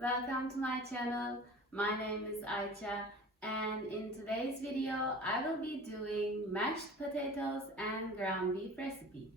Welcome to my channel. My name is Ayça, and in today's video I will be doing mashed potatoes and ground beef recipe.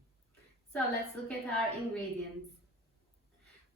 So let's look at our ingredients.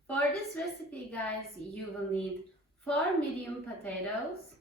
For this recipe guys, you will need 4 medium potatoes,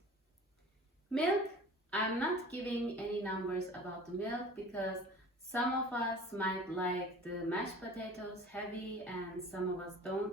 milk. I'm not giving any numbers about the milk because some of us might like the mashed potatoes heavy and some of us don't.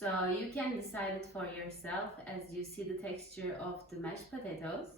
So you can decide it for yourself as you see the texture of the mashed potatoes.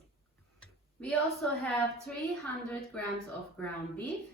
We also have 300 grams of ground beef.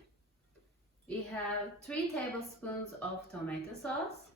We have 3 tablespoons of tomato sauce.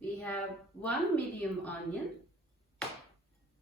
We have 1 medium onion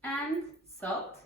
and salt.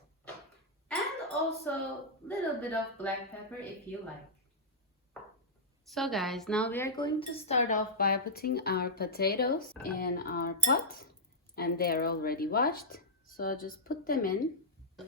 And also little bit of black pepper if you like. So guys, now we are going to start off by putting our potatoes in our pot, and they are already washed, so just put them in.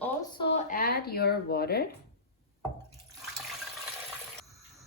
Also add your water,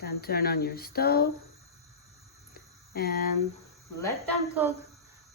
then turn on your stove and let them cook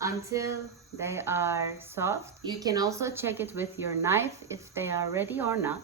until they are soft. You can also check it with your knife if they are ready or not.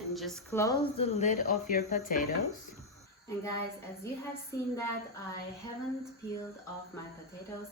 And just close the lid of your potatoes. And guys, as you have seen that I haven't peeled off my potatoes,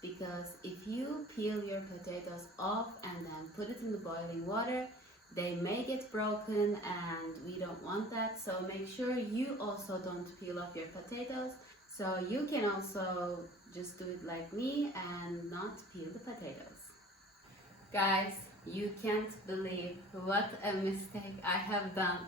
because if you peel your potatoes off and then put it in the boiling water, they may get broken and we don't want that. So make sure you also don't peel off your potatoes. So you can also just do it like me and not peel the potatoes. Guys, you can't believe what a mistake I have done.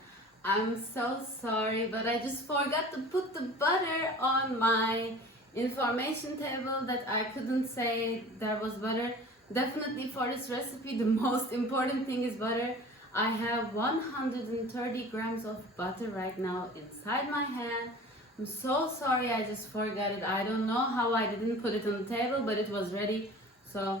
I'm so sorry, but I just forgot to put the butter on my information table that I couldn't say there was butter. Definitely for this recipe, the most important thing is butter. I have 130 grams of butter right now inside my hand. I'm so sorry, I just forgot it. I don't know how I didn't put it on the table, but it was ready. So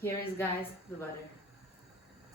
here is guys the butter.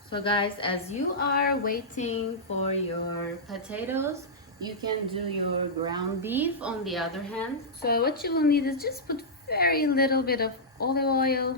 So guys, as you are waiting for your potatoes, you can do your ground beef on the other hand. So what you will need is just put very little bit of olive oil.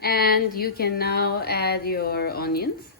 And you can now add your onions.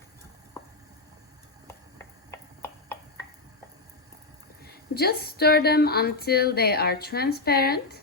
Just stir them until they are transparent,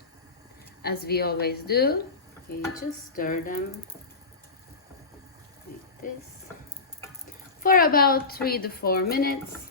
as we always do. Okay, just stir them like this for about 3 to 4 minutes.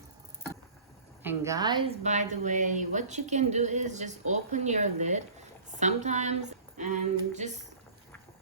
And guys, by the way, what you can do is just open your lid sometimes and just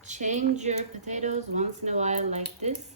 change your potatoes once in a while like this.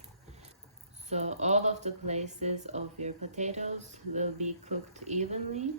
So all of the places of your potatoes will be cooked evenly.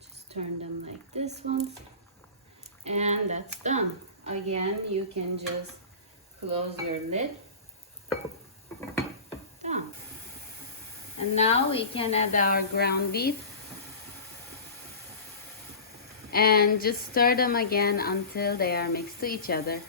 Just turn them like this once. And that's done. Again, you can just close your lid. Done. And now we can add our ground beef. And just stir them again until they are mixed to each other.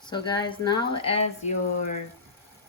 So guys, now as your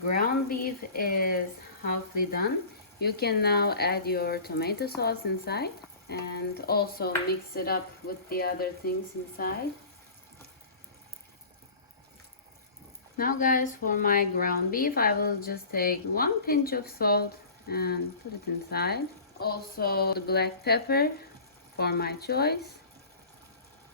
ground beef is halfway done, you can now add your tomato sauce inside and also mix it up with the other things inside. Now guys, for my ground beef, I will just take 1 pinch of salt and put it inside. Also the black pepper for my choice.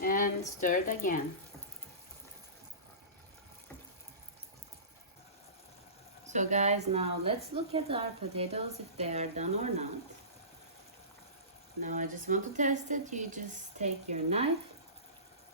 And stir it again. So guys, now let's look at our potatoes if they are done or not. Now I just want to test it. You just take your knife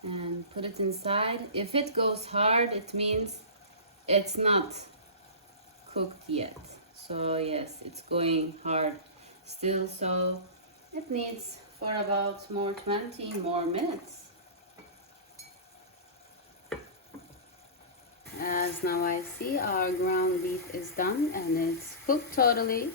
and put it inside. If it goes hard, it means it's not cooked yet. So yes, it's going hard still, so it needs for about 20 more minutes. As now I see our ground beef is done and it's cooked totally.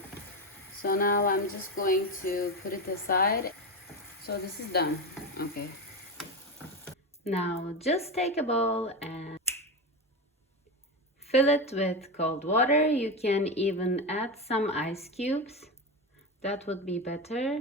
So now I'm just going to put it aside. So this is done. Okay. Now just take a bowl and fill it with cold water. You can even add some ice cubes. That would be better.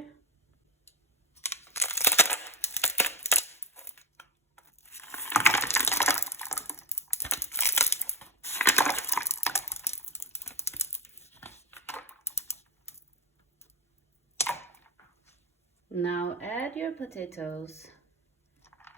Now add your potatoes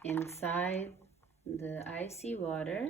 inside the icy water.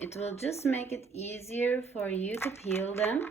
It will just make it easier for you to peel them.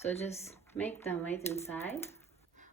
So just make them wait inside.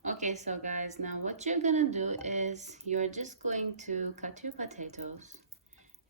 Okay, so guys, now what you're gonna do is you're just going to cut your potatoes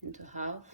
into half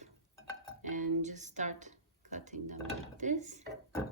and just start cutting them like this. Okay.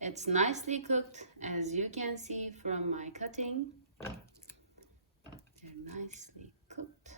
It's nicely cooked, as you can see from my cutting. They're nicely cooked.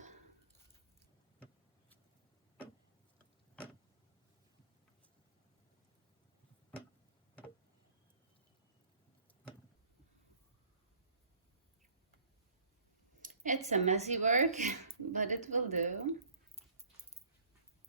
It's a messy work, but it will do.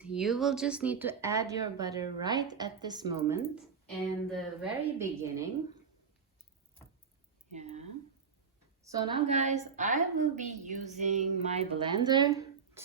You will just need to add your butter right at this moment. In the very beginning. Yeah. So now guys, I will be using my blender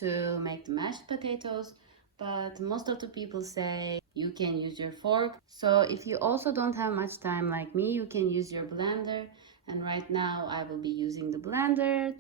to make the mashed potatoes, but most of the people say you can use your fork. So if you also don't have much time like me, you can use your blender. And right now I will be using the blender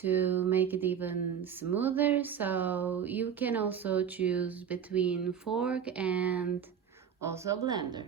to make it even smoother. So you can also choose between fork and also blender.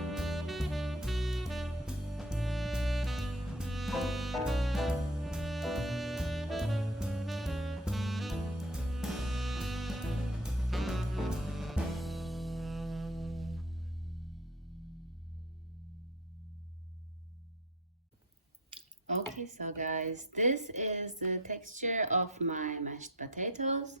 Okay, so guys, this is the texture of my mashed potatoes.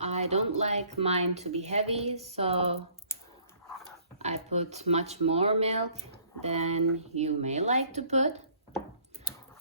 I don't like mine to be heavy, so I put much more milk than you may like to put.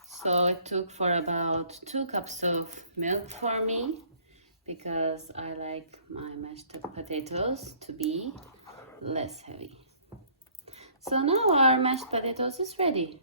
So it took for about 2 cups of milk for me because I like my mashed potatoes to be less heavy. So now our mashed potatoes is ready.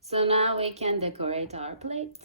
So now we can decorate our plate.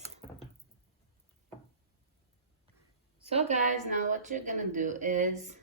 So guys, now what you're gonna do is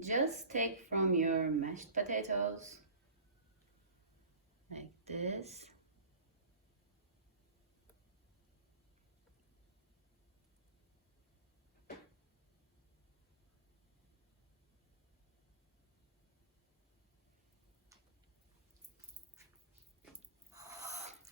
just take from your mashed potatoes like this.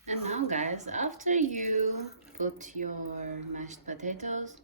And now guys, after you put your mashed potatoes,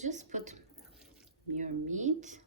just put your meat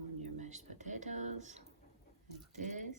on your mashed potatoes like this.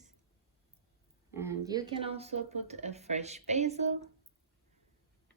And you can also put a fresh basil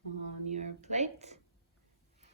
on your plate.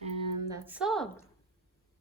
And that's all.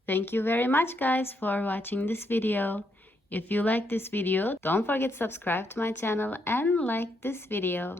Thank you very much guys for watching this video. If you like this video, don't forget to subscribe to my channel and like this video.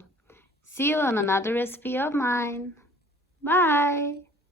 See you on another recipe of mine. Bye!